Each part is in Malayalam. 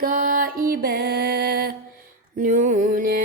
ഗായിബ നൂന്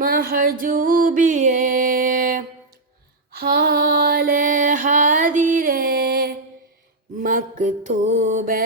മഹജൂബിയെ ഹാല് ഹാദിരെ മക്തൂബ്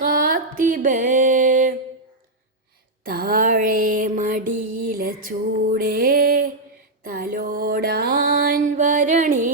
കാത്തിബ് താഴെ മടിയിലെ ചൂടേ തലോടാൻ വരണേ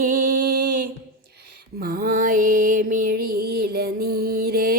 മായേ മിഴിയിലെ നീരേ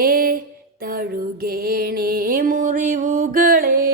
തഴുകേണേ മുറിവുകളെ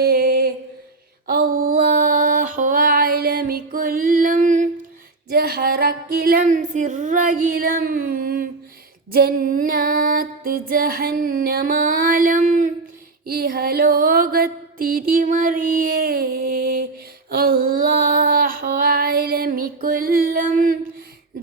അല്ലാഹു അലമിക്കുല്ലം ജഹറക്കിലം സിറകിലം ജന്നാത്ത് ജഹന്നമാലം ഇഹലോകത്തിരിമറിയേ അല്ലാഹു അലമിക്കുല്ലം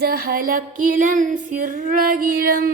ജഹലക്കിലം സിറകിലം